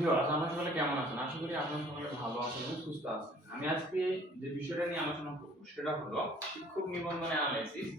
Viewers, আমরা সকলে কেমন আছেন? আশা করি আপনারা সকলে ভালো আছেন এবং সুস্থ আছেন। আমি আজকে যে বিষয়টা নিয়ে আলোচনা করব সেটা হলো শিক্ষক নিবন্ধন অ্যানালাইসিস।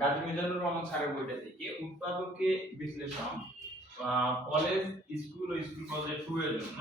গাজী মিজানুর রহমান স্যারের বইটা থেকে উৎপাদকে বিশ্লেষণ, কলেজ, স্কুল ও স্কুল পর্যায়ে 2 এর জন্য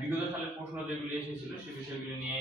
বিগত সালের প্রশ্ন যেগুলো এসেছিল সেই বিষয়গুলো নিয়ে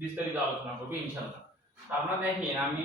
বিস্তারিত আলোচনা করব ইনশাআল্লাহ। তো আপনারা দেখেন, আমি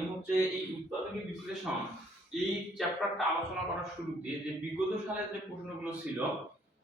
এই উৎপাদকে বিশ্লেষণ এই চ্যাপ্টারটা আলোচনা করার শুরুতে যে বিগত সালের যে প্রশ্নগুলো ছিল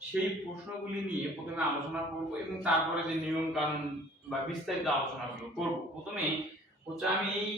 সেই প্রশ্নগুলি নিয়ে প্রথমে আলোচনা করব এবং তারপরে যে নিয়ম কানুন বা বিস্তারিত আলোচনাগুলো করব। প্রথমে আমি এই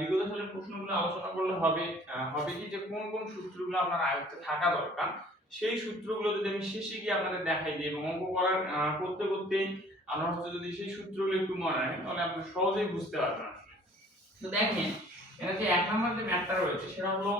বিগত সালের প্রশ্নগুলো আলোচনা করলে হবে কি যে কোন কোন সূত্রগুলো আপনার আয়ত্তে থাকা দরকার, সেই সূত্রগুলো যদি আমি শেষে গিয়ে আপনাদের দেখাই দিই এবং অঙ্ক করার করতে করতে আমরা যদি সেই সূত্রগুলো একটু মনে রাখেন তাহলে আপনি সহজেই বুঝতে পারবেন। তো দেখেন, এটা যে 1 নম্বর যে ম্যাথটা রয়েছে সেটা হলো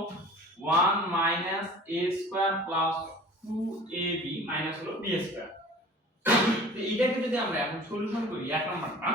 1 - a² + 2ab - হলো b²। তো এইটাকে যদি আমরা এখন সলিউশন করি 1 নম্বরটা,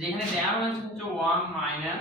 যেখানে দেওয়া রয়েছে হচ্ছে 1 - a²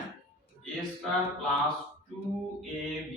+ 2ab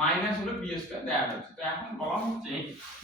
মাইনাস হলো b² দেওয়া রয়েছে। তো এখন বলা হচ্ছে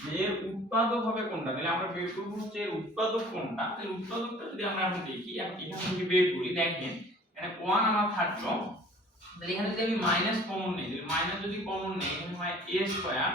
যে এর উৎপাদক হবে কোনটা, তাহলে আমরা বের করব হচ্ছে এর উৎপাদক কোনটা। তাহলে উৎপাদকটা যদি আমরা এখন দেখি, এখান থেকে বের করি, দেখেন এখানে 1 আমার থাকলো, তাহলে এখানে যদি আমি মাইনাস কমন নেই, তাহলে মাইনাস যদি কমন নেই এখানে হয় a²,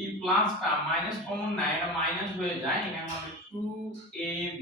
এই প্লাসটা মাইনাস কমন নাই, এটা মাইনাস হয়ে যায়, এখানে হবে 2ab,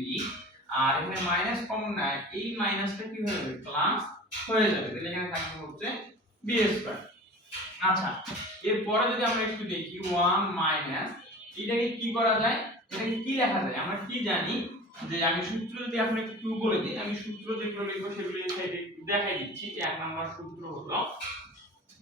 আর এখানে মাইনাস কমন নাই, এই মাইনাসটা কি হয়ে যাবে, প্লাস হয়ে যাবে, তাহলে এখানে থাকবে হচ্ছে b²। আচ্ছা, এরপরে যদি আমরা একটু দেখি 1 মাইনাস, এটাকে কি করা যায়, এটাকে কি লেখা যায়, আমরা কি জানি যে আমি সূত্র যদি আপনি একটু বলে দিই, আমি সূত্র যেগুলো লিখবো সেগুলো এই সাইডে একটু দেখাই দিচ্ছি। 1 নম্বর সূত্র হলো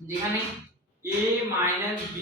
যেখানে a - b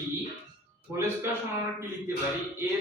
হোল স্কয়ার সমান আমরা কি লিখতে পারি, a²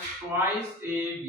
- twice ab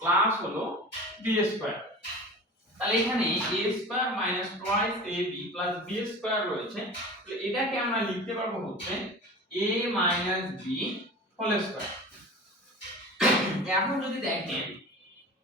প্লাস হলো b²। তাহলে এখানে a² - twice ab plus b² রয়েছে, তো এটাকে আমরা লিখতে পারবো হচ্ছে a - b হোল স্কয়ার। এখন যদি দেখেন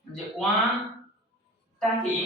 যে 1 টাকে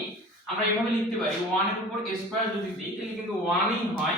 আমরা এভাবে লিখতে পারি, 1 এর উপর স্কয়ার যদি দিই তাহলে কিন্তু 1 ই হয়,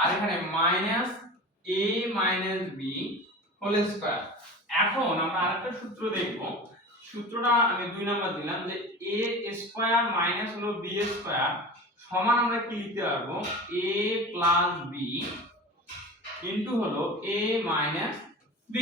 আর এখানে minus a - b whole square. এখন আমরা আরেকটা সূত্র দেখব, সূত্রটা আমি 2 নাম্বার দিলাম যে a² মাইনাস হলো b² সমান আমরা কি লিখতে পারবো, a প্লাস b ইনটু হলো a মাইনাস b।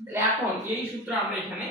তাহলে এখন এই সূত্র আমরা এখানে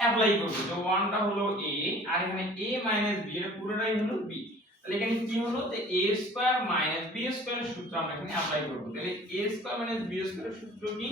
অ্যাপ্লাই করব, যে 1 টা হলো a আর এখানে a মাইনাস b, এটা পুরোটাই হলো b। তাহলে এখানে কি হলো, যে a² মাইনাস b² এর সূত্র আমরা এখানে অ্যাপ্লাই করব। তাহলে a² মাইনাস b² এর সূত্র কি,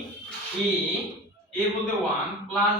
a বলতে 1 প্লাস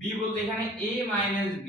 b বলতে এখানে a মাইনাস b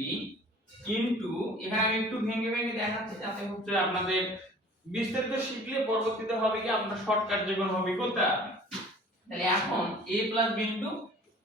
ইনটু, এখানে আমি একটু ভেঙে ভেঙে দেখাচ্ছি যাতে হচ্ছে আপনাদের বিস্তারিত শিখলে পরবর্তীতে হবে কি আপনারা শর্টকাট যে কোনো হবে করতে পারবেন। তাহলে এখন a plus b into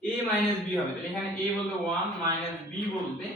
a minus b হবে, তাহলে এখানে a বলতে 1 মাইনাস b বলতে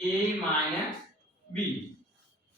a মাইনাস b।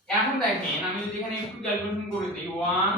এখন দেখেন আমি যদি এখানে একটু ক্যালকুলেশন করে দেই, 1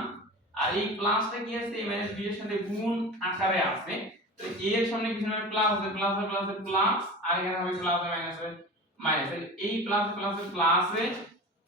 আর এই প্লাসটা কি আছে, a মাইনাস b এর সাথে গুণ আকারে আছে, তো a এর সামনে কিছু না প্লাস আছে, প্লাস আর প্লাস প্লাস, আর এখানে হবে প্লাস আর মাইনাস এর মাইনাস, তাহলে এই প্লাস প্লাস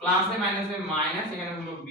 প্লাসে মাইনাসে মাইনাস, এখানে হলো b।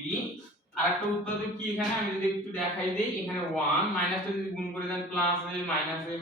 আর একটা উৎপাদক কি, এখানে আমি যদি একটু দেখাই দেই, এখানে 1 মাইনাসটা যদি গুণ করে দেন প্লাসে মাইনাসে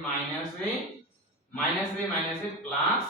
মাইনাসে প্লাস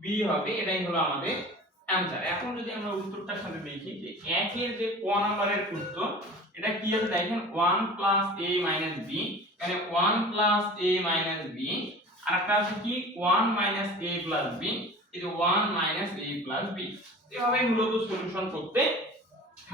b হবে, এটাই হলো আমাদের অ্যানসার। এখন যদি আমরা উত্তরটার সাথে দেখি যে 1 এর যে ক নাম্বারের উত্তর, এটা কি আছে দেখেন, 1 প্লাস a মাইনাস b, এখানে 1 প্লাস a মাইনাস b, আর একটা আছে কি 1 মাইনাস a প্লাস b, এই যে 1 মাইনাস a প্লাস b। এভাবে মূলত সলিউশন করতে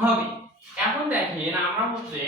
হবে। এখন দেখেন আমরা হচ্ছে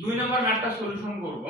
2 নম্বর ম্যাথটা সলিউশন করব।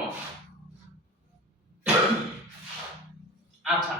আচ্ছা,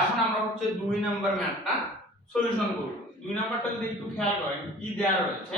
এখন আমরা হচ্ছে 2 নম্বর ম্যাথটা সলিউশন করব। 2 নম্বরটা যদি একটু খেয়াল করেন কি দেয়া রয়েছে,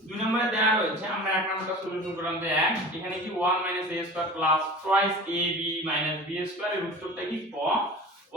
2 নম্বরে দেয়া রয়েছে, আমরা 1 নম্বরটা সলিউশন করলাম যে 1, এখানে কি 1 - a² plus twice ab minus b² এর উত্তরটা কি ক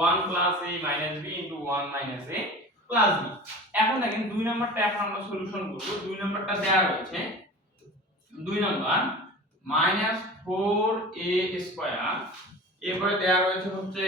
1 plus a minus b into 1 minus a plus b। এখন দেখেন 2 নম্বরটা এখন আমরা সলিউশন করব। 2 নম্বরটা দেয়া রয়েছে, 2 নম্বর মাইনাস 4a², এরপরে দেয়া রয়েছে হচ্ছে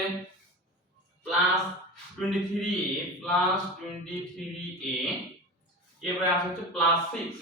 প্লাস 23a প্লাস 23a, এরপরে আছে হচ্ছে প্লাস 6।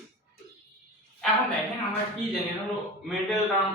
এখন দেখেন আমরা কি জানি, হলো মিডল টার্ম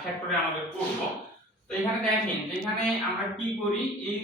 ফ্যাক্টরে আমাদের করব। তো এখানে দেখেন এখানে আমরা কি করি, এই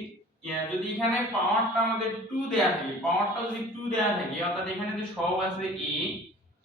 যদি এখানে পাওয়ারটা আমাদের 2 দেয়া থাকে, পাওয়ারটা যদি 2 দেয়া থাকে অর্থাৎ এখানে যে সহগ আছে a,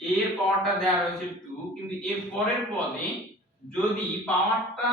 এর পাওয়ারটা দেয়া রয়েছে 2, কিন্তু এর পরের পদে যদি পাওয়ারটা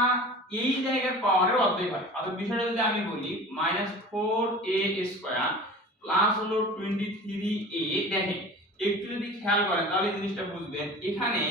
এই জায়গার পাওয়ারের অর্ধেক হয়, অর্থাৎ বিষয়টা যদি আমি বলি -4a² প্লাস হলো 23a, দেখেন একটু যদি খেয়াল করেন তাহলে জিনিসটা বুঝবেন, এখানে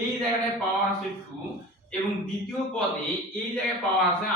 এই জায়গাটায় পাওয়ার আছে 2 এবং দ্বিতীয় পদে এই জায়গায় পাওয়ার আছে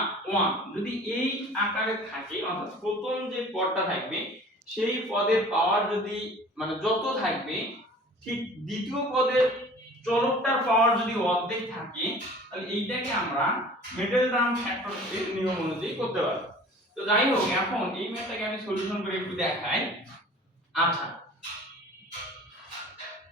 1। যদি এই আকারে থাকে অর্থাৎ প্রথম যে পদটা থাকবে সেই পদের পাওয়ার যদি মানে যত থাকবে, ঠিক দ্বিতীয় পদের চলকটার পাওয়ার যদি অর্ধেক থাকে, তাহলে এইটাকে আমরা মেডেলরাম ফ্যাক্টরের নিয়ম অনুযায়ী করতে পারবো। তো যাই হোক, এখন এই ম্যাথটাকে আমি সলিউশন করে একটু দেখাই। আচ্ছা,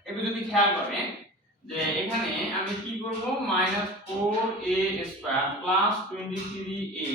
একটু যদি খেয়াল করেন যে এখানে আমি কি করব, -4a² প্লাস 23a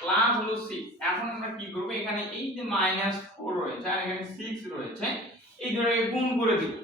প্লাস হলো 6। এখন আমরা কি করব, এখানে এই যে -4 রয়েছে আর এখানে 6 রয়েছে, এই দুটোকে গুণ করে দেব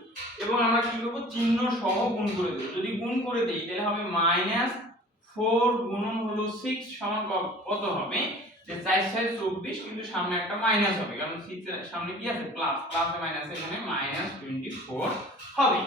এবং আমরা কি করব, চিহ্ন সহ গুণ করে দেব। যদি গুণ করে দেই তাহলে হবে -4 গুণন হলো 6 সমান কত হবে, যে 4 6 24, কিন্তু সামনে একটা মাইনাস হবে কারণ 6 এর সামনে কি আছে, প্লাস, প্লাসে মাইনাসে এখানে -24 হবে।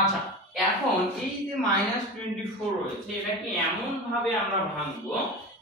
আচ্ছা, এখন এই যে -24 রয়েছে এটাকে এমন ভাবে আমরা ভাঙবো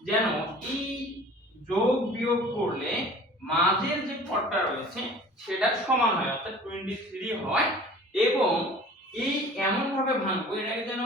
যেন এই যোগ বিয়োগ করলে মাঝের যে পদটা রয়েছে সেটা সমান হয়, অর্থাৎ 23 হয়, এবং এই এমন ভাবে ভাঙবো এটাকে যেন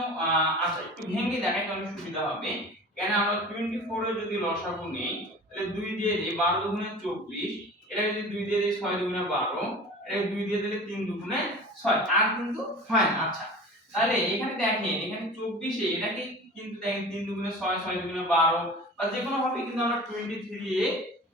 আচ্ছা একটু ভেঙে দেখাই তাহলে সুবিধা হবে। কেন আমরা 24 এর যদি লসাগু নেই তাহলে 2 দিয়ে দিই 12 দুগুণে 24, এটাকে যদি 2 দিয়ে দিই 6 দুগুণে 12, এটাকে 2 দিয়ে দিলে 3 দুগুণে 6, আর কিন্তু হয় না। আচ্ছা, তাহলে এখানে দেখেন এখানে 24 এ এটাকে কিন্তু দেখেন 3 দুগুণে 6, 6 দুগুণে 12 বা যে কোনো ভাবে কিন্তু আমরা 23 এ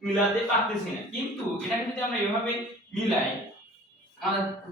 মিলাতে পারতেছি না, কিন্তু এটাকে যদি আমরা এভাবে মিলাই,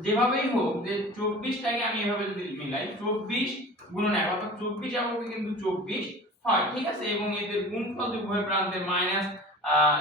যেভাবেই হোক যে 24 টাকে আমি এভাবে যদি মিলাই 24 গুণন 1 অর্থাৎ 24 এককে কিন্তু 24 হয়, ঠিক আছে, এবং এদের গুণফল উভয় প্রান্তের মাইনাস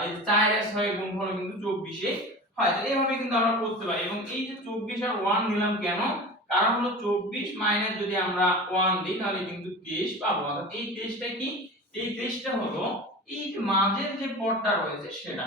এই 4s হয় গুণফল কিন্তু 24 এ হয়। তাহলে এভাবে কিন্তু আমরা করতে পারি, এবং এই যে 24 আর 1 নিলাম কেন, কারণ হলো 24 মাইনাস যদি আমরা 1 দিই তাহলে কিন্তু 23 পাবো, অর্থাৎ এই 23টা কি, এই 23টা হলো এই যে মাঝের যে পদটা রয়েছে সেটা।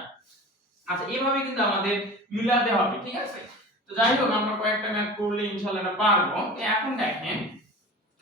আচ্ছা, এভাবে কিন্তু আমাদের মিলাতে হবে, ঠিক আছে। তো যাই হোক, আমরা কয়েকটা ম্যাথ করলে ইনশাআল্লাহ এটা পারবো। তো এখন দেখেন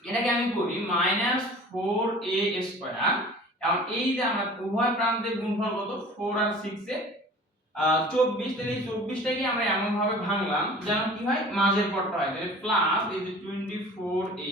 এটাকে আমি করি -4a², এখন এই যে আমরা উভয় প্রান্তের গুণফল কত, 4 আর 6 এর 24, তাহলে এই 24টাকে আমরা এমন ভাবে ভাঙলাম যেন কি হয়, মাঝের পদটা হয়, তাহলে প্লাস এই যে 24a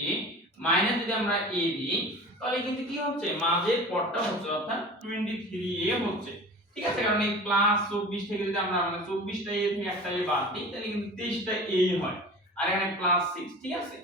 মাইনাস যদি আমরা a দিই তাহলে কিন্তু কি হচ্ছে, মাঝের পদটা হচ্ছে অর্থাৎ 23a হচ্ছে, ঠিক আছে, কারণ এই প্লাস 24 থেকে যদি আমরা মানে 24টা a থেকে একটা a বাদ দিই তাহলে কিন্তু 23টা a হয়, আর এখানে প্লাস 6, ঠিক আছে।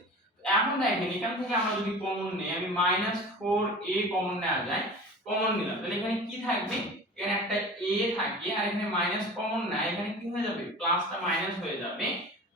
এখন দেখেন এখান থেকে আমরা যদি কমন নেই, আমি -4a কমন নেওয়া যায়, কমন নিলাম তাহলে এখানে কি থাকবে, এখানে একটা a থাকে আর এখানে মাইনাস কমন না, এখানে কি হয়ে যাবে, প্লাসটা মাইনাস হয়ে যাবে,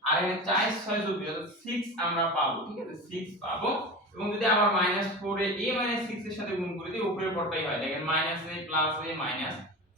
আর এখানে 4 6 24 অর্থাৎ 6 আমরা পাবো, ঠিক আছে, 6 পাবো। এবং যদি আবার -4 এ a - 6 এর সাথে গুণ করে দিই উপরের পদটাই হয়, দেখেন -a + a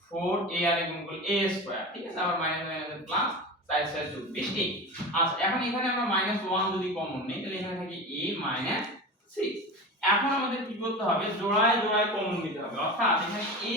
-4a আর গুণ করলে a², ঠিক আছে, আবার মাইনাস প্লাস 4 6 24 a। আচ্ছা, এখন এখানে আমরা -1 যদি কমন নেই তাহলে এখানে থাকে a - 6। এখন আমাদের কি করতে হবে, জোড়ায় জোড়ায় কমন নিতে হবে, অর্থাৎ এখানে a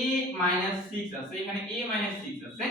- 6 আছে, এখানে a - 6 আছে,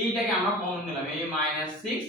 এইটাকে আমরা কমন নিলাম a - 6,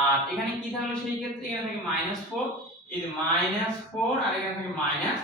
আর এখানে কি থাকলো, সেই ক্ষেত্রে এখানে থাকে -4, এই যে -4 আর এখানে থাকে -1।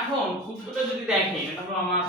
এখন উত্তরটা যদি দেখেন এটা হলো আমার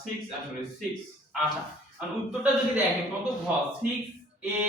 6 আসলে 6। আচ্ছা, আর উত্তরটা যদি দেখেন কত ঘর, 6a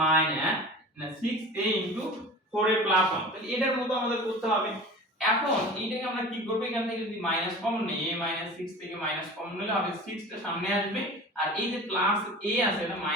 মাইনাস না 6a * 4a + 1, তাহলে এটার মতো আমাদের করতে হবে। এখন এইটাকে আমরা কি করব, এখান থেকে যদি মাইনাস কমন নেই, a - 6 থেকে মাইনাস কমন নিলে হবে 6 টা সামনে আসবে, আর এই যে প্লাস a আছে এটা -a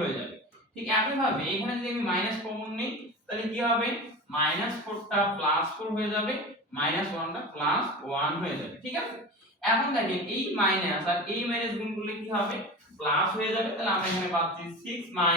হয়ে যাবে। ঠিক একই ভাবে এখানে যদি আমি মাইনাস কমন নেই তাহলে কি হবে, -4 টা +4 হয়ে যাবে, -1 টা +1 হয়ে যাবে, ঠিক আছে। এখন দেখেন এই মাইনাস আর এই মাইনাস গুণ করলে কি হবে, প্লাস হয়ে যাবে, তাহলে আমরা এখানে পাচ্ছি 6 - a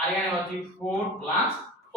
আর এখানে পাচ্ছি 4 +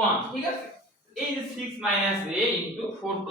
1, ঠিক আছে। এই যে 6 - a * 4 +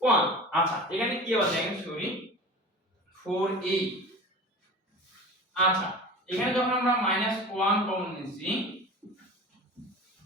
1। আচ্ছা, এখানে কি হবে দেখেন, সরি 4a। আচ্ছা, এখানে যখন আমরা -1 কমন নিচ্ছি,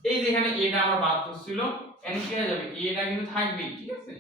এই যে এখানে a টা আমরা বাদ করছিল, এখানে কি হয়ে যাবে, a টা কিন্তু থাকবেই, ঠিক আছে।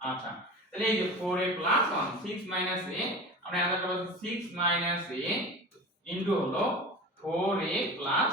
আচ্ছা, তাহলে এই যে 4a প্লাস 1 6 মাইনাস a আমরা অ্যান্সারটা পাচ্ছি 6 মাইনাস a ইনটু হলো 4a প্লাস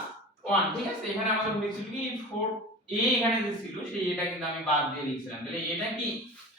1 ঠিক আছে। এখানে আমাদের বলেছিল কি 4a এখানে যে ছিল সেই এটা কিন্তু আমি বাদ দিয়ে লিখছিলাম, তাহলে এটা কি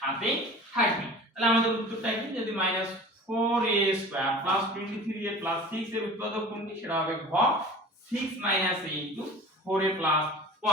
হাতে থাকবে। তাহলে আমাদের উত্তরটা কি, যদি minus 4a square plus 23a plus 6 এর উৎপাদক কোনটি সেটা হবে ঘ 6 minus a into 4a plus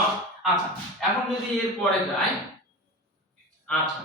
1। আচ্ছা এখন যদি এর পরে যাই, আচ্ছা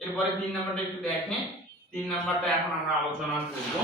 এরপরে 3 নাম্বারটা একটু দেখেন, 3 নাম্বারটা এখন আমরা আলোচনা করব।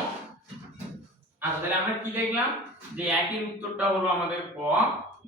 আচ্ছা তাহলে আমরা কি দেখলাম যে একের উত্তরটা হলো আমাদের ক,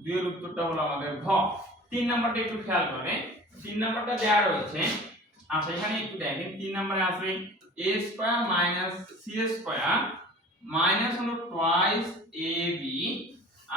দুইয়ের উত্তরটা হলো আমাদের ঘ। 3 নাম্বারটা একটু খেয়াল করেন, 3 নাম্বারটা দেয়া রয়েছে। আচ্ছা এখানে একটু দেখেন 3 নম্বরে আছে a square minus c square minus হলো টুয়াইস ab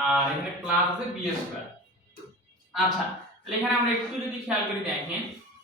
আর এখানে প্লাস আছে b স্কয়ার। আচ্ছা তাহলে এখানে আমরা একটু যদি খেয়াল করি দেখেন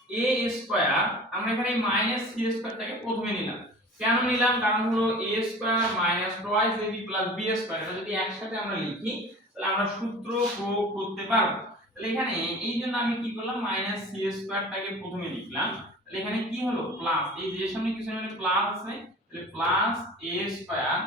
a স্কয়ার আমরা এখানে মাইনাস c স্কয়ারটাকে প্রথমে নিলাম। কেন নিলাম, কারণ হলো a square minus twice ab plus b square এটা যদি একসাথে আমরা লিখি তাহলে আমরা সূত্র প্রয়োগ করতে পারবো। তাহলে এখানে এই জন্য আমি কি করলাম মাইনাস c স্কয়ারটাকে প্রথমে লিখলাম। তাহলে এখানে কি হলো প্লাস, এই যে সামনে কিছু মানে প্লাস আছে, তাহলে প্লাস a স্কয়ার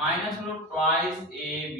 মাইনাস হলো টুয়াইস ab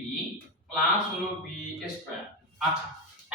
প্লাস হলো b স্কয়ার। আচ্ছা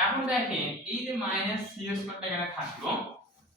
এখন দেখেন এই যে মাইনাস c স্কয়ারটা এখানে থাকলো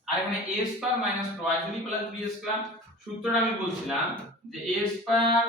আর এখানে a square minus twice ab plus b square, সূত্রটা আমি বলছিলাম যে a স্কয়ার,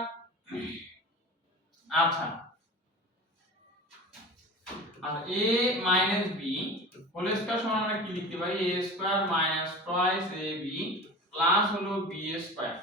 আচ্ছা আর a minus b whole square সমান আমরা কি লিখতে পারি a square minus twice ab plus হলো b স্কয়ার।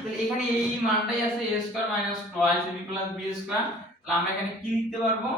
তাহলে এখানে এই মানটাই আছে a square minus twice ab plus b square. তাহলে আমরা এখানে কি লিখতে পারবো,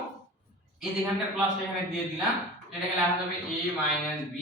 এই যেখানকার প্লাসটা এখানে দিয়ে দিলাম, এটাকে লেখা যাবে a minus b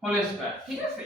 whole square ঠিক আছে।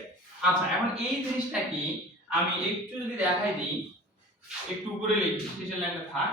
আচ্ছা এখন এই জিনিসটা কি আমি একটু যদি দেখাই দিই, একটু উপরে লিখি শেষের লাইনটা থাক।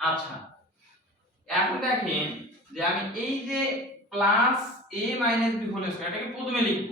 আচ্ছা এখন দেখেন যে আমি এই যে plus a minus b whole square এটাকে প্রথমে লিখব,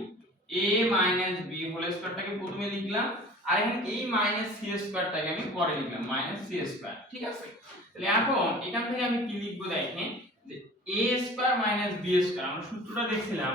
a মাইনাস b হোল স্কয়ারটাকে প্রথমে লিখলাম আর এখানে এই মাইনাস c স্কয়ারটাকে আমি পরে লিখলাম মাইনাস c স্কয়ার ঠিক আছে। তাহলে এখন এখান থেকে আমি কি লিখব দেখেন যে a square minus b square, আমরা সূত্রটা দেখছিলাম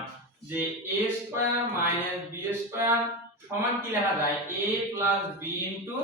যে a square minus b square সমান কি লেখা যায় a plus b into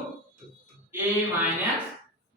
a minus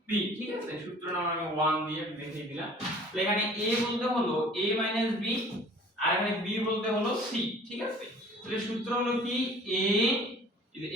b ঠিক আছে। সূত্র নাম আমি 1 দিয়ে দেখিয়ে দিলাম। তাহলে এখানে a বলতে হলো a মাইনাস b আর এখানে b বলতে হলো c ঠিক আছে। তাহলে সূত্র হলো কি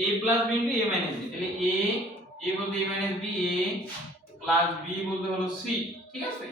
a plus b into a minus b, তাহলে a বলতে a minus b, a plus b বলতে হলো c ঠিক আছে।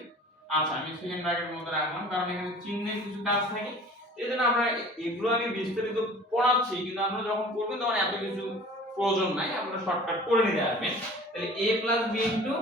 আচ্ছা আমি সেকেন্ড ব্র্যাকেটের মধ্যে রাখলাম কারণ এখানে চিহ্নের কিছু কাজ থাকে, এজন্য আমরা এগুলো আমি বিস্তারিত পড়াচ্ছি কিন্তু আপনারা যখন করবেন তখন এত কিছু প্রয়োজন নাই, আপনারা শর্টকাট করে নিতে পারবেন। তাহলে a plus b into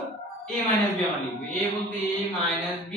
a minus b আমরা লিখব, a বলতে a মাইনাস b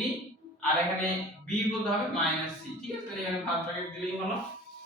আর এখানে b বলতে হবে মাইনাস c ঠিক আছে। তাহলে এখানে ফার্স্ট ব্র্যাকেট দিলেই হলো।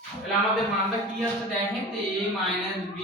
তাহলে আমাদের মানটা কি আছে দেখেন যে a minus b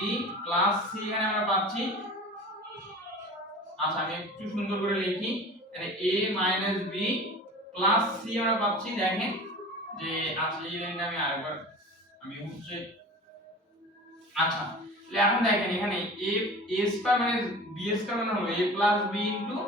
plus c এখানে আমরা পাচ্ছি। আচ্ছা আমি একটু সুন্দর করে লিখি, তাহলে a minus b plus c আমরা পাচ্ছি দেখেন যে, আচ্ছা এই লাইনটা আমি আরেকবার আমি হচ্ছে, আচ্ছা তাহলে এখন দেখেন এখানে a স্কয়ার মানে b স্কয়ার মানে হলো a plus b into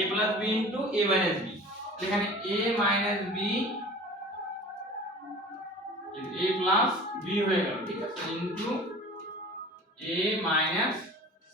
a plus b into a minus b, তাহলে এখানে a minus b a plus b হয়ে গেল ঠিক আছে ইনটু a মাইনাস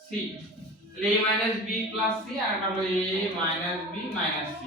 c, তাহলে a minus b plus c আর এটা হলো a minus b minus c।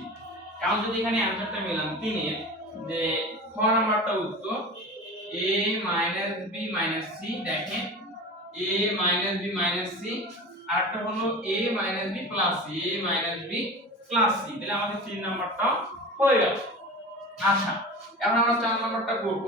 এখন যদি এখানে অ্যানসারটা মিলাম 3 এর যে খ নাম্বারটা উত্তর a minus b minus c, দেখেন a minus b minus c আর একটা হলো a minus b plus c, a minus b plus c, তাহলে আমাদের 3 নাম্বারটা হয়ে গেল। আচ্ছা এখন আমরা 4 নাম্বারটা করব।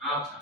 আচ্ছা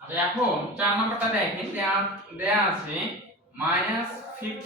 আচ্ছা এখন 4 নাম্বারটা দেখেন দেয়া আছে -15 x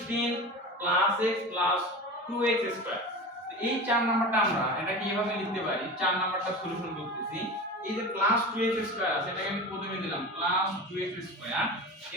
প্লাস 2x স্কয়ার। এই 4 নাম্বারটা আমরা এটা কিভাবে লিখতে পারি, 4 নাম্বারটা সলিউশন করতেছি। এই যে প্লাস 2x স্কয়ার আছে এটাকে আমি প্রথমে দিলাম প্লাস 2x স্কয়ার,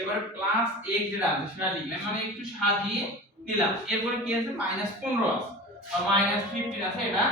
এবার প্লাস x যেটা আছে সেটা লিখলাম মানে একটু সাজিয়ে দিলাম। এরপরে কি আছে -15 আছে বা -15 আছে এটা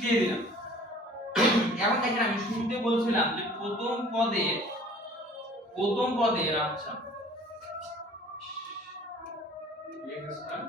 দিয়ে দিলাম। এখন দেখেন আমি শুরুতে বলছিলাম যে প্রথম পদের আচ্ছা x স্কয়ার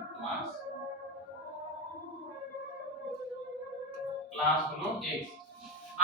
প্লাস হলো x।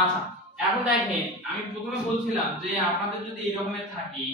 আচ্ছা এখন দেখেন আমি প্রথমে বলছিলাম যে আপনাদের যদি এই রকমের থাকে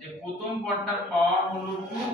যে প্রথম পদটার পাওয়ার হলো 2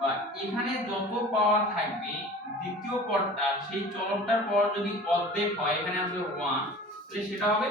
বা এখানে যত পাওয়ার থাকবে দ্বিতীয় পদটা সেই চলকটার পাওয়ার যদি অর্ধেক হয়, এখানে আছে 1, তাহলে সেটা হবে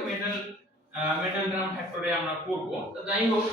মেটাল ড্রাম ফ্যাক্টরে আমরা করব। তো যাই হোক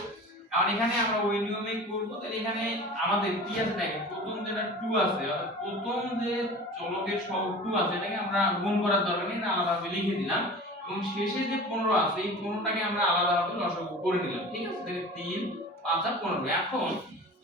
এখন এখানে আমরা ওই নিয়মেই করব। তাহলে এখানে আমাদের কি আছে দেখেন, প্রথম যেটা 2 আছে অর্থাৎ প্রথম যে চলকের সহগ 2 আছে এটাকে আমরা গুণ করার দরকার নেই, এটা আলাদাভাবে লিখে দিলাম। এবং শেষে যে 15 আছে এই 15টাকে আমরা আলাদাভাবে লসাগু করে নিলাম, ঠিক আছে। তাহলে 3 5 আর 15। এখন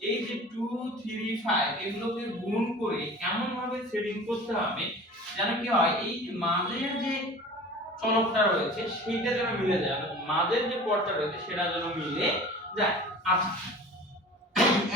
এই যে 2 3 5 এগুলোকে গুণ করে এমন ভাবে সেটিং করতে হবে যেন কি হয়, এই যে মাঝের যে চলকটা রয়েছে সেইটা যেন মিলে যায়, অর্থাৎ মাঝের যে পদটা রয়েছে সেটা যেন মিলে যায়। আচ্ছা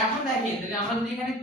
এখন দেখেন তাহলে আমরা যদি এখানে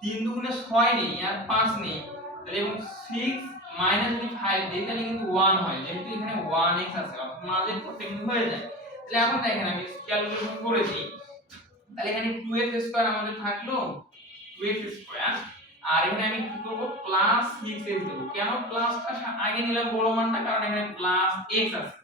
3 দুগুণে 6 নেই আর 5 নেই, তাহলে এবং 6 মাইনাস যদি 5 দেই তাহলে কিন্তু 1 হয়, যেহেতু এখানে 1x আছে অর্থাৎ মাঝের পদটা কিন্তু হয়ে যায়। তাহলে এখন দেখেন আমি ক্যালকুলেশন করে দিই। তাহলে এখানে 2x স্কয়ার আমাদের থাকলো 2x স্কয়ার, আর এখানে আমি কি করব প্লাস 6x দেব। কেন প্লাসটা আগে নিলাম বড় মানটা, কারণ এখানে প্লাস x আছে।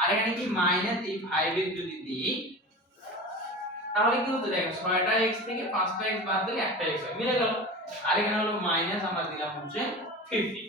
আর এখানে কি মাইনাস এই 5x যদি দিই তাহলে কি হতো দেখো 6টা x থেকে 5টা x বাদ দিলে একটা x হয়, মিলে গেল। আর এখানে হলো মাইনাস আমরা দিলাম হচ্ছে 50।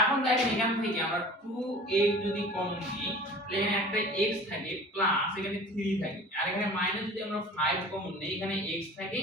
এখন দেখেন এখান থেকে আমরা 2x যদি কমন নিই তাহলে এখানে একটা x থাকে প্লাস এখানে 3 থাকে, আর এখানে মাইনাস যদি আমরা 5 কমন নিই এখানে x থাকে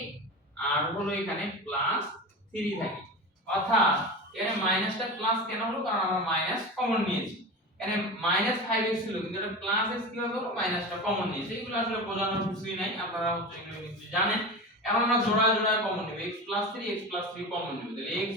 আর হলো এখানে প্লাস 3 থাকে। অর্থাৎ এখানে মাইনাসটা প্লাস কেন হলো, কারণ আমরা মাইনাস কমন নিয়েছি। এখানে মাইনাস 5x ছিল কিন্তু এটা প্লাস x কিভাবে হলো, মাইনাসটা কমন নিয়েছে। এগুলো আসলে বোঝানোর কিছুই নাই, আপনারা হচ্ছে এগুলো নিশ্চয়ই জানেন। এখন আমরা জোড়া জোড়া কমন নেব, x 3 কমন নেব। তাহলে x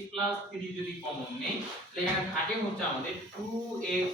3 যদি কমন নেই তাহলে এখানে থাকে হচ্ছে আমাদের 2x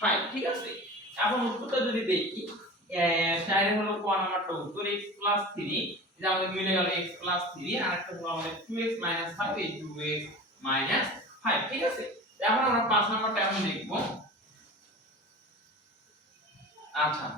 5, ঠিক আছে। এখন উত্তরটা যদি দেখি, 4 হলো ক নাম্বারটা উত্তর, x 3 যে আমাদের মিলে গেল x 3, আর একটা হলো আমাদের 2x 5, এই 2x 5, ঠিক আছে। এখন আমরা 5 নাম্বারটা এখন দেখব। আচ্ছা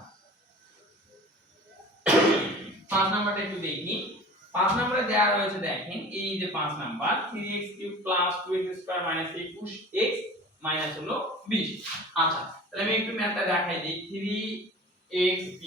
5 নাম্বারটা একটু দেখি। 5 নম্বরে দেয়া রয়েছে দেখেন এই যে 5 নাম্বার 3x³ + 2x² - 21x - হলো 20। আচ্ছা তাহলে আমি একটু ম্যাথটা দেখাই দিই। 3x³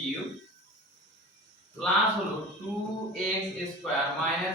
প্লাস হলো 2x²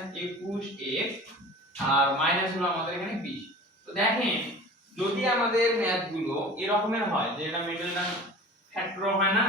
- 21x আর মাইনাস হলো আমাদের এখানে 20। তো দেখেন যদি আমাদের ম্যাথগুলো এরকমের হয় যে এটা মিডলটার্ম ফ্যাক্টর হয় না,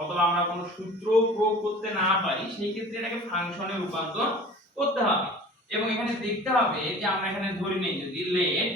অথবা আমরা কোনো সূত্র প্রয়োগ করতে না পারি, সেই ক্ষেত্রে এটাকে ফাংশনে রূপান্তর করতে হবে। এবং এখানে দেখতে হবে যে আমরা এখানে ধরে নেই যদি let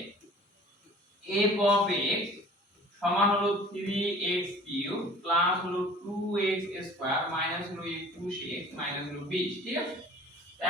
f of x সমান হলো 3x³ প্লাস হলো 2x² মাইনাস হলো 21x মাইনাস হলো 20, ঠিক আছে।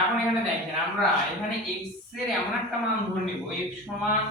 এখন এখানে দেখেন আমরা এখানে x এর এমন একটা মান ধরে নিব, x সমান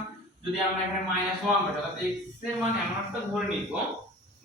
যদি আমরা এখানে -1 বসাই তাহলে x এর মান এমন একটা ধরে নিব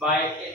বা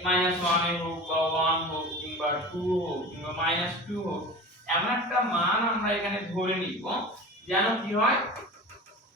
-1 এ হোক বা 1 হোক কিংবা 2 হোক কিংবা -2 হোক, এমন একটা মান আমরা এখানে ধরে নিব যেন কি হয়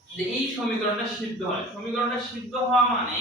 যে এই সমীকরণটা সিদ্ধ হয়। সমীকরণটা সিদ্ধ হওয়া মানে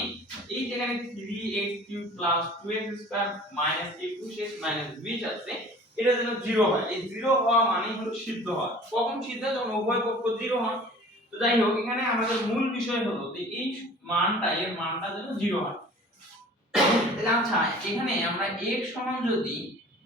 এই যেখানে 3x³ + 2x² - 21x - 20 আছে এটা যেন 0 হয়। এই 0 হওয়া মানেই হলো সিদ্ধ হওয়া। কখন সিদ্ধ হয়, যখন উভয় পক্ষ 0 হয়। তো যাই হোক এখানে আমাদের মূল বিষয় হলো যে এই মানটা এর মানটা যেন 0 হয়। তাহলে আচ্ছা এখানে আমরা x সমান যদি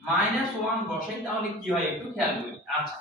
-1 বসাই তাহলে কি হয় একটু খেয়াল করি। আচ্ছা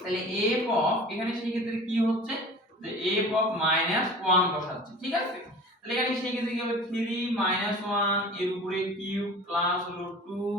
তাহলে f অফ এখানে সেই ক্ষেত্রে কি হচ্ছে যে f অফ -1 বসাচ্ছি, ঠিক আছে। তাহলে এখানে সেই ক্ষেত্রে কি হবে 3 -1 এর উপরে কিউব প্লাস হলো 2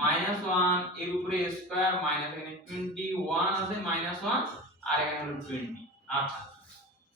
-1 এর উপরে স্কয়ার মাইনাস এখানে 21 আছে -1 আর এখানে হলো 20। আচ্ছা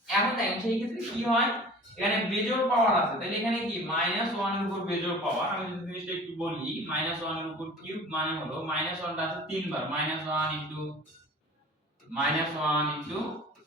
এখন দেখেন সেই ক্ষেত্রে কি হয়, এখানে বেজোড় পাওয়ার আছে, তাহলে এখানে কি -1 এর উপর বেজোড় পাওয়ার। আমি যদি জিনিসটা একটু বলি, -1 এর উপর কিউব মানে হলো -1টা আছে 3 বার, -1 ইনটু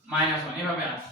-1 এভাবে আছে।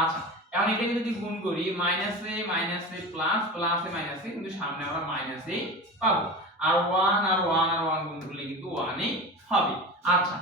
আচ্ছা এখন এটাকে যদি গুণ করি মাইনাসে মাইনাসে প্লাস প্লাসে মাইনাসে, কিন্তু সামনে আমরা মাইনাসে পাবো, আর 1 আর 1 আর 1 গুণ করলে কিন্তু 1 ই হবে। আচ্ছা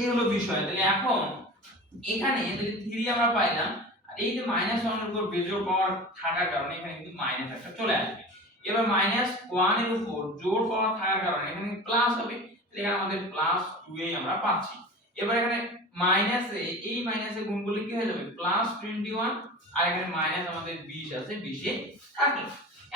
এই হলো বিষয়। তাহলে এখন এখানে যদি 3 আমরা পাইলাম আর এই যে -1 এর উপর বেজোড় পাওয়ার থাকার কারণে এখানে কিন্তু মাইনাস একটা চলে আসবে। এবার -1 এর উপর জোড় পাওয়ার থাকার কারণে এখানে প্লাস হবে, তাহলে এখানে আমাদের +2 আমরা পাচ্ছি। এবার এখানে মাইনাসে এই মাইনাসে গুণ করলে কি হয়ে যাবে প্লাস 21 আর এখানে মাইনাস আমাদের 20 আছে 20 এ থাকলো।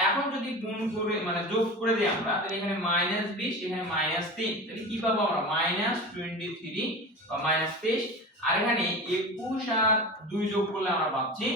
এখন যদি গুণ করে মানে যোগ করে দেই আমরা তাহলে এখানে -20 এখানে -3 তাহলে কি পাবো আমরা -23 বা -23 আর এখানে 21 আর 2 যোগ করলে আমরা পাচ্ছি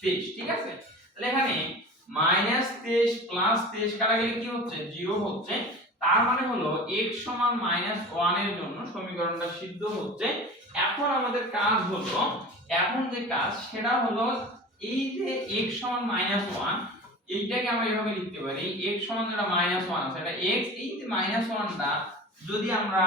23 ঠিক আছে। তাহলে এখানে -23 +23 কাটা গেলে কি হচ্ছে 0 হচ্ছে, তার মানে হলো x সমান -1 এর জন্য সমীকরণটা সিদ্ধ হচ্ছে। এখন আমাদের কাজ হলো এখন যে কাজ সেটা হলো এই যে x সমান -1 এইটাকে আমরা এভাবে লিখতে পারি x সমান যেটা -1 আছে এটা x এই যে -1টা যদি আমরা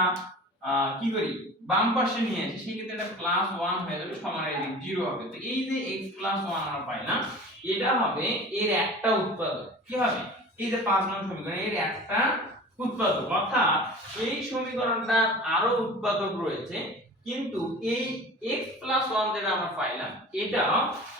কি করি বাম পাশে নিয়ে আসি সেই ক্ষেত্রে এটা +1 হয়ে যাবে সমান এর 0 হবে। তো এই যে x +1 আমরা পাইলাম এটা হবে এর একটা উৎপাদক। কি হবে এই যে 5 নং সমীকরণ এর একটা উৎপাদক, অর্থাৎ এই সমীকরণটা আরো উৎপাদক রয়েছে কিন্তু এই x + 1 যেটা আমরা পাইলাম এটা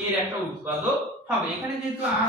এর একটা উৎপাদক হবে। এখানে যেহেতু আর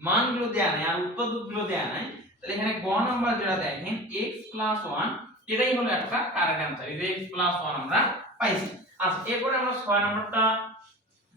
মানগুলো দেয়া নাই আর উৎপাদকগুলো দেয়া নাই তাহলে এখানে গ নাম্বার যেটা দেখেন x + 1 এটাই হলো একটা কারেক্ট आंसर। এই যে x + 1 আমরা পাইছি। আচ্ছা এরপরে আমরা 6 নাম্বারটা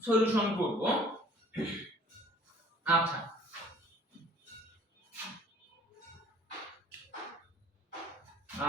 সলিউশন করব। আচ্ছা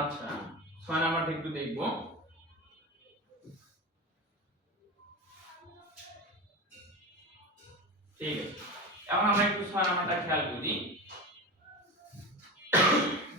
আচ্ছা 6 নাম্বারটা একটু দেখব। ঠিক আছে, এখন আমরা একটু 6 নাম্বারটা খেয়াল করি।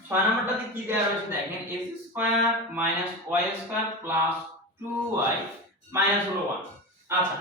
6 নাম্বারটাতে কি দেয়া রয়েছে দেখেন x² - y² + 2y হলো 1। আচ্ছা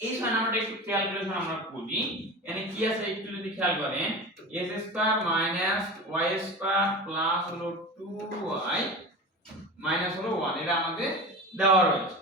এই 6 নাম্বারটা একটু ক্যালকুলেশন আমরা করি। এখানে কি আছে একটু যদি খেয়াল করেন x² - y² + হলো 2y হলো 1 এটা আমাদের দেওয়া রয়েছে।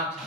আচ্ছা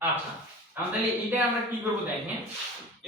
আচ্ছা তাহলে এটা আমরা কি করব দেখেন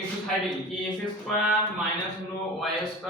একটু সাইডে লিখি x² - হলো y² +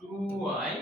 2y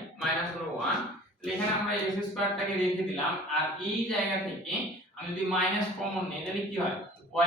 হলো 1। তাহলে এখানে আমরা x² টাকে রেখে দিলাম আর এই জায়গা থেকে আমি যদি মাইনাস কমন নেই তাহলে কি হয়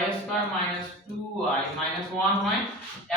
y² - 2y -1 হয়।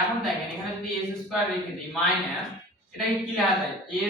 এখন দেখেন এখানে যদি x² রেখে দিই মাইনাস এটাকে কি লেখা যায় a²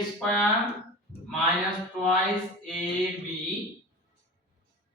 - twice ab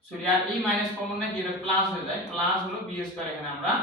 সরি আর এই মাইনাস কমন না যেটা প্লাস হয়ে যায় প্লাস হলো b স্কয়ার এখানে আমরা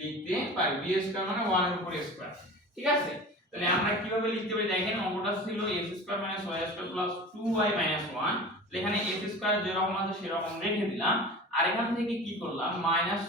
লিখতে পারি b স্কয়ার মানে 1 এর উপর স্কয়ার। ঠিক আছে, তাহলে আমরা কিভাবে লিখতে পারি দেখেন অঙ্কটা ছিল x square - y square plus 2y - 1। তাহলে এখানে x স্কয়ার যেরকম আছে সেরকম রেখে দিলাম আর এখান থেকে কি করলাম মাইনাস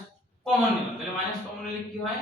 কমন নিলাম। তাহলে মাইনাস কমন নিলে কি হয়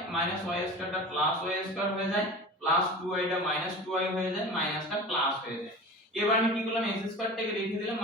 y স্কয়ারটা প্লাস y স্কয়ার হয়ে যায় প্লাস 2y টা -2y হয়ে যায় মাইনাসটা প্লাস হয়ে যায়। এবার আমি কি করলাম x স্কয়ারটাকে রেখে দিলাম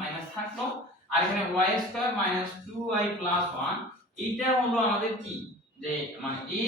মাইনাস থাকলো আর এখানে y² - 2y + 1 এইটা হলো আমাদের কি যে মানে a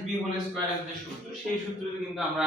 - b হোল স্কয়ারের যে সূত্র সেই সূত্রটি কিন্তু আমরা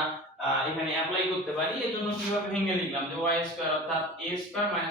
এখানে অ্যাপ্লাই করতে পারি। এজন্য কিভাবে ভেঙে লিখলাম যে y² অর্থাৎ a²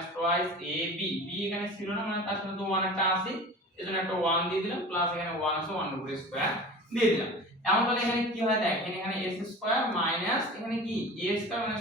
- twice ab b এখানে ছিল না মানে তার সাথে তো 1 একটা আছে এজন্য একটা 1 দিয়ে দিলাম প্লাস এখানে 1 আছে 1 এর উপর স্কয়ার দিয়ে দিলাম। এখন তাহলে এখানে কি হয় দেখেন এখানে s² মাইনাস এখানে কি a²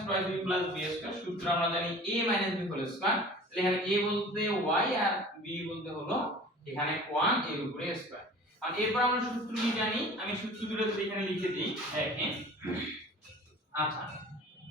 - twice b + b² সূত্র আমরা জানি a - b হোল স্কয়ার। এখানে a বলতে y আর b বলতে হলো এখানে 1 এর উপরে স্কয়ার। আর এরপর আমরা সূত্র কি জানি আমি সূত্রগুলো যদি এখানে লিখে দিই দেখেন। আচ্ছা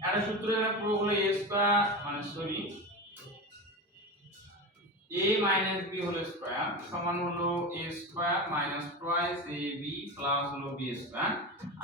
এটা সূত্র এখানে পুরো হলো a স্কয়ার মানে sorry a - b whole square সমান হলো a square - twice ab plus হলো b স্কয়ার।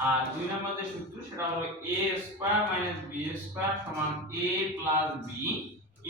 আর দুই নম্বর যে সূত্র সেটা হলো a স্কয়ার - b স্কয়ার সমান a প্লাস b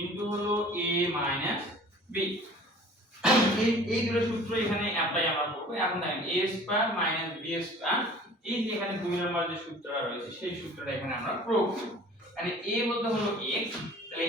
ইনটু হলো a মাইনাস b। এই দুটো সূত্র এখানে অ্যাপ্লাই আমরা করব। এখন দেখেন a square minus b square এই যে এখানে দুই নম্বর যে সূত্রটা রয়েছে সেই সূত্রটা এখানে আমরা প্রয়োগ করব। মানে a বলতে হলো x তাহলে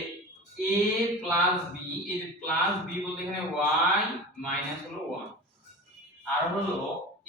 a প্লাস b এই যে প্লাস b বলতে এখানে y মাইনাস হলো 1 আর হলো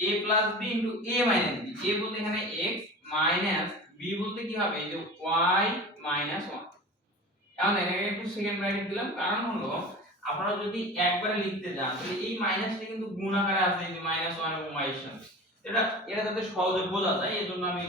a plus b into a minus b a বলতে এখানে x মাইনাস b বলতে কি হবে এই যে y মাইনাস 1। এখন এখানে একটু সেকেন্ড ব্র্যাকেট দিলাম কারণ হলো আপনারা যদি একবারে লিখতে যান তাহলে এই মাইনাসটা কিন্তু গুণ আকারে আছে এই যে -1 এবং y এর সাথে এটা যাতে সহজে বোঝা যায় এজন্য আমি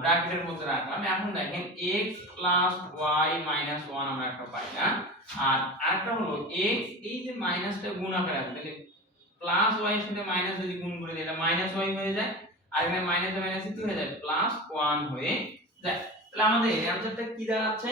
ব্র্যাকেটের মধ্যে রাখলাম। এখন দেখেন x y 1 আমরা একটা পাইলাম আর আরেকটা হলো x এই যে মাইনাসটা গুণ আকারে আছে তাহলে প্লাস y এর সাথে মাইনাস যদি গুণ করে দিই এটা মাইনাস ওয়াই হয়ে যায়, আর এখানে মাইনাস মাইনাসে কি হয়ে যায় প্লাস 1 হয়ে যায়। তাহলে আমাদের অ্যানসারটা কি দাঁড়াচ্ছে,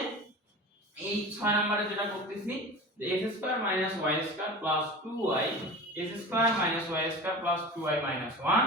এই 6 নম্বরে যেটা করতেছি যে x square minus y square plus 2y x square minus y square plus 2y minus 1,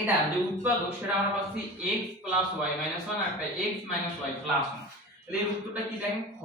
এটা যে উৎপাদক সেটা আমরা পাচ্ছি x প্লাস y মাইনাস 1 আর একটা x মাইনাস y প্লাস 1। তাহলে এর উত্তরটা কি দেখেন খ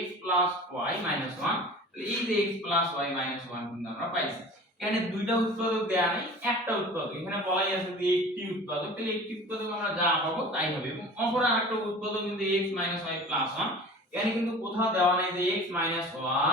x প্লাস y মাইনাস 1। তাহলে এই যে x প্লাস y মাইনাস 1 কিন্তু আমরা পাইছি। এখানে দুইটা উৎপাদক দেয়া নেই, একটা উৎপাদক, এখানে বলাই আছে যে একটি উৎপাদক, তাহলে একটি উৎপাদক আমরা যা পাবো তাই হবে। এবং অপর আরেকটা উৎপাদক কিন্তু x মাইনাস y প্লাস 1, এখানে কিন্তু কোথাও দেওয়া নেই যে x মাইনাস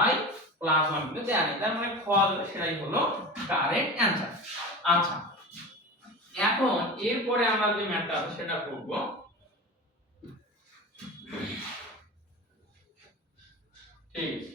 y প্লাস 1 কিন্তু দেয়া নেই, তার মানে খ সেটাই হলো কারেক্ট অ্যানসার। আচ্ছা, এখন এরপরে আমরা যে ম্যাথটা আছে সেটা করব। ঠিক আছে,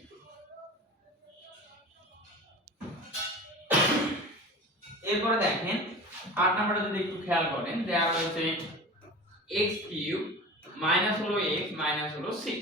এরপরে দেখেন 8 নম্বরে যদি একটু খেয়াল করেন দেয়া রয়েছে x কিউব মাইনাস হলো x মাইনাস হলো 6,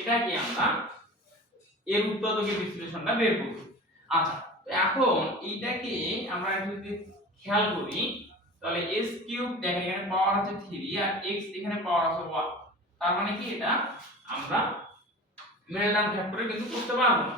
এটা কি আমরা এর উৎপাদকের বিশ্লেষণটা বের করব। আচ্ছা, এখন এইটাকে আমরা যদি খেয়াল করি তাহলে s কিউব দেখেন এখানে পাওয়ার আছে 3 আর x এখানে পাওয়ার আছে 1, তার মানে কি এটা আমরা মিডল টার্ম ফ্যাক্টরে কিন্তু করতে পারবো না।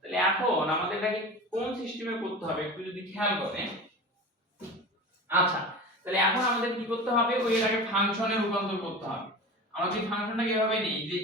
তাহলে এখন আমাদের এটাকে কোন সিস্টেমে করতে হবে একটু যদি খেয়াল করেন। আচ্ছা, তাহলে এখন আমাদের কি করতে হবে, ওই এটাকে ফাংশনে রূপান্তর করতে হবে। আমরা কি ফাংশনটাকে এভাবে নিই যে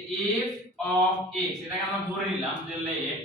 f of x, এটাকে আমরা ধরে নিলাম যে লেট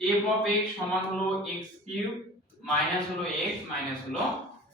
f of x সমান হলো x কিউব মাইনাস হলো x মাইনাস হলো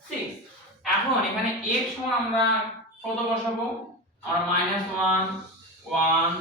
6। এখন এখানে x সমান আমরা কত বসাবো, আমরা -1 1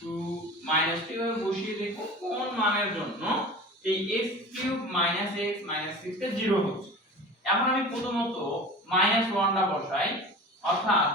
2 -2 এভাবে বসিয়ে দেখো কোন মানের জন্য এই x cube minus x minus 6 টা 0 হচ্ছে। এখন আমি প্রথমত -1টা বসাই, অর্থাৎ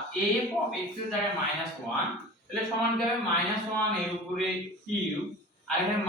f of x এর জায়গায় -1, তাহলে সমান কি হবে -1 এর উপরে কিউব, আর এখানে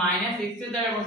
-x এর জায়গায়